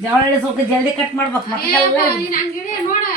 ಜವಳಿ ಸ್ವಲ್ಪ ಜಲ್ದಿ ಕಟ್ ಮಾಡ್ಬೇಕು ಮಕ್ಕಳೆಲ್ಲ ನೋಡು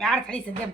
ಬ್ಯಾಡ ಕಳಿ ಸದ್ಯ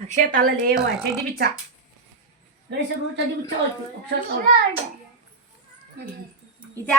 ಅಕ್ಷತ್ ಅಲ್ಲ ಲೇವ ಚಡ್ಡಿ ಬಿಚ್ಚ ಗಣೇಶರು ಚಡ್ಡಿ ಬಿಚ್ಚ ಇದು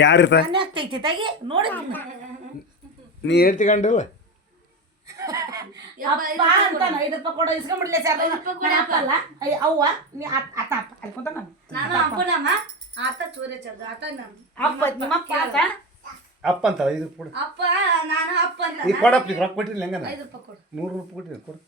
ಯಾರಿರ್ತ ಆಗ್ತೈತಿ ತಾಗಿ ನೋಡಿ ನೀ ಹೇಳ್ತಿಕೊಂಡಿಲ್ಲ ಅಪ್ಪ ಅಂತಾನ 5 ರೂಪಾಯಿ ಕೊಡು ಇಸ್ಕೊಂಡ್ಬಿಡ್ಲೆ ಸರ್ ಅಪ್ಪ ಅಲ್ಲ ಅವ್ವ ನೀ ಆತ ಅಪ್ಪ ಅಲ್ಲಿ ಕುಂತ ನಾನು ಅಪ್ಪನಮ್ಮ ಆತ ಚೋರೆ ಚರ್ದ ಆತ ಅಪ್ಪ ನಿಮ್ಮಪ್ಪ ಆತ ಅಪ್ಪ ಅಂತಲ್ಲ 5 ರೂಪಾಯಿ ಕೊಡು ಅಪ್ಪ ನಾನು ಅಪ್ಪ ಅಂತ ಈಗ ಕೊಡಪ್ಪ ಈಗ ರೊಕ್ಕ ಕೊಟ್ಟಿಲ್ಲ ಹೆಂಗನ 5 ರೂಪಾಯಿ ಕೊಡು 100 ರೂಪಾಯಿ ಕೊಟ್ಟಿಲ್ಲ ಕೊಡು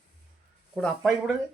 ಕೊಡು ಅಪ್ಪ ಈಗ ಬಿಡೋದು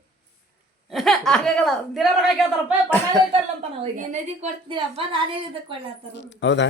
ಆಗಲ್ಲ ದಿನ ರೊಕ್ಕ ಕೇಳ್ತಾರಪ್ಪ ಪಣ ಹೇಳ್ತಾರಲ್ಲ ಅಂತ ನಾವು ಈಗ ನದಿ ಕೊಡ್ತೀರಪ್ಪ ನಾನೇ ಇದಕ್ಕೆ ಕೊಳ್ಳಾತಾರ ಹೌದಾ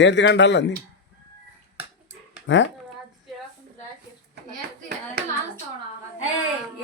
ಹೇಳ್ತಿಕೊಂಡಲ್ಲ ನೀ ಹಾಂ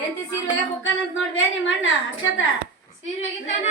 ಎಂತಿ ಸೀರೆ ಒಗೆ ಕುಕ್ಕನಂತ ನೋಡ್ಬೇ ನಿಮ್ಮ ಅಣ್ಣ ಅಕ್ಷತ ಸೀರೆ ಒಗಿತಾನ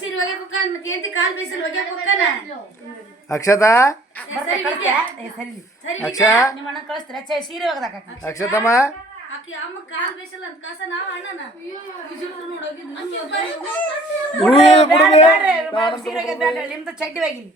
ಸೀರೆ ಒಗೆ ಕುಕ್ಕನ್ ಮತ್ತೆ ಎಂತಿ ಕಾಲ್ ಬೀಸಲ್ ಒಗೆ ಕುಕ್ಕನ ಅಕ್ಷತಾ ಸರಿ ಅಕ್ಷಾ ನಿಮ್ಮ ಅಣ್ಣ ಕಳಿಸ್ತೀರ ಸೀರೆ ಒಗದಾಕ ಅಕ್ಷತಮ್ಮ ಆಕಿ ಅಮ್ಮ ಕಾಲ್ ಬೀಸಲ್ಲ ಅಂತ ಕಸ ನಾವು ಅಣ್ಣನ ಸೀರೆ ಒಗೆ ಬೇಡ ನಿಮ್ದು ಚಡ್ಡಿ ಒಗಿಲಿ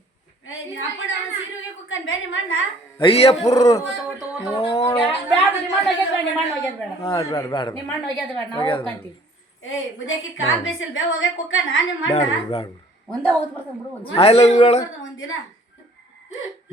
ಅಪ್ಪನ ಸೀರೆ ಒಗೆ ಕುಕ್ಕನ್ ಬೇ ನಿಮ್ಮ ಅಣ್ಣ ಅಯ್ಯ ಪುರ್ರು ಬೇಡ ನಿಮ್ಮ ಅಣ್ಣ ಒಗೆದ್ ಬೇಡ ನಿಮ್ಮ ಅಣ್ಣ ಒಗೆದ್ ಬೇಡ ಬೇಡ ಬೇಡ ನಿಮ್ಮ ಅಣ್ಣ ಒಗೆದ್ ಬೇಡ ನಾವು ಹೋಗ್ಕಂತೀವಿ ಮುದಕ್ಕೆ ಕಾಲ್ ಬೇಸಲ್ ಬೇ ಹೋಗೇ ಕುಕ್ಕನ ನಿಮ್ಮ ಅಣ್ಣ ಬೇಡ ಒಂದೇ ಹೋಗ್ದು ಬರ್ತಾನೆ ಬಿಡು ಐ ಲವ್ ಯು ಹೇಳ ಒಂದಿನ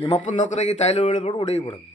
ನಿಮ್ಮಪ್ಪನ ನೌಕರಾಗಿ ತಾಯಿಲು ಹೇಳ್ಬಿಡು ಹುಡುಗಿ ಬಿಡೋದು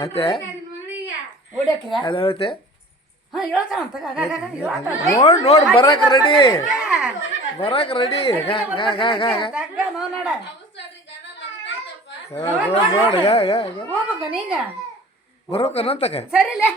ಮತ್ತೆ ಹೊಡ್ಯಾಕ್ರ ಅಲ್ಲ ಹೇಳ್ತೆ ಹಾಂ ಹೇಳ್ತಾನಂತ ನೋಡ್ ನೋಡ್ ಬರಕ್ ರೆಡಿ ಬರಕ್ ರೆಡಿ ನೋಡ ನೋಡ್ ಹೋಗ್ಬೇಕ ನೀಗ ಬರೋಕನಂತಕ ಸರಿಲೇ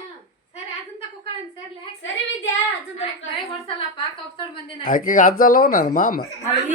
ಆಕಿಗೆ ಅಜ್ಜಲ್ಲವ ನಾನು ಮಾಮ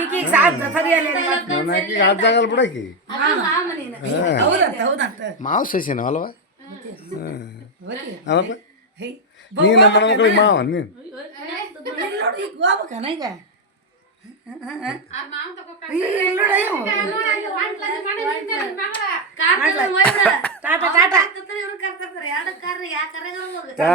ಈಗೀಗ ಸಾಧ್ಯ ಸರಿಯಲ್ಲ ನಾನು ಆಕಿಗೆ ಅಜ್ಜಾಗಲ್ಲ ಬಿಡಕಿ ಮಾವು ಸಸಿನ ಅಲ್ವ ಅಲ್ಲಪ್ಪ ನೀನು ನಮ್ಮ ಮಕ್ಕಳಿಗೆ ಮಾವ ನೀನು ನೋಡಿ ಈಗ ಹೋಗ್ಬೇಕನ ಈಗ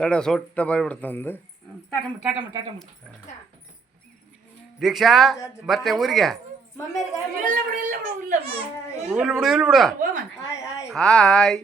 ತಡ ಸೊಟ್ಟ ಮಾಡಿಬಿಡ್ತಂದು ದೀಕ್ಷಾ ಬರ್ತೆ ಊರಿಗೆ ಇಲ್ಲಿ ಬಿಡು ಇಲ್ಲಿ ಬಿಡು ಹಾಯ್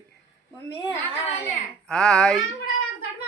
ಹಾಯ್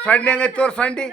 ಸೊಂಡಿ ಹೆಂಗೈತಿ ತೋರ್ ಸೊಂಡಿ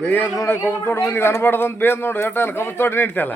ಬೇಯದ್ ನೋಡಿ ಕಬ್ಬು ತೋಟ ಮಂದಿಗೆ ಅನ್ಬಾರ್ದು ಅಂತ ಬೇಯದ್ ನೋಡಿ ಎಟ್ಟಲ್ಲ ಕಬ್ಬು ತೋಟ ನಿಂತಲ್ಲ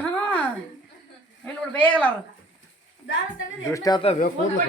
ದೃಷ್ಟಿ ಆತ ಕೂದ್ಲು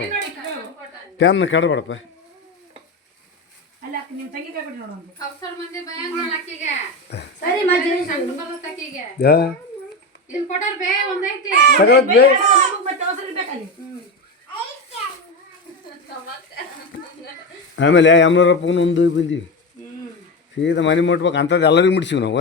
ಪೆನ್ ಕೆಡಬೇಡಪ್ಪ ಆಮೇಲೆ ಯಮನರಪ್ಪನ ಒಂದು ಬಂದೀವಿ ಸೀದಾ ಮನೆ ಮುಟ್ಬೇಕು ಅಂಥದ್ದು ಎಲ್ಲರಿಗೂ ಮುಟ್ಸಿವಿ ನಾವು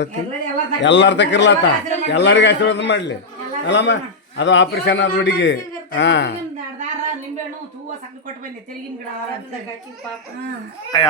ಎಲ್ಲರ ತಕ್ಕಿರ್ಲತ್ತ ಎಲ್ಲರಿಗೂ ಆಶೀರ್ವಾದ ಮಾಡಲಿ ಅಲ್ಲಮ್ಮ ಅದು ಆಪ್ರೇಷನ್ ಅದು ಹುಡುಗಿ ಹಾಂ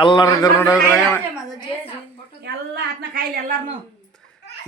ಎಲ್ಲರ ನೋಡೋದ್ರಾಗ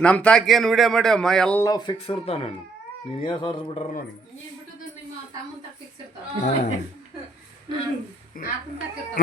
ನಮ್ಮ ತಾಕೇನು ವಿಡಿಯೋ ಮಾಡ್ಯಮ್ಮ ಎಲ್ಲ ಫಿಕ್ಸ್ ಇರ್ತಾವ ನಾನು ನೀನು ಏನು ಸೋರಿಸ್ಬಿಟ್ರ ನೋಡಿ ಹಾಂ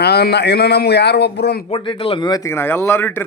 ನಾನು ಇನ್ನು ನಮ್ಗೆ ಯಾರು ಒಬ್ಬರು ಒಂದು ಫೋಟೋ ಇಟ್ಟಿಲ್ಲ ಇವತ್ತಿಗೆ ನಾವು ಎಲ್ಲರೂ ಇಟ್ಟಿರ್ತೀವಿ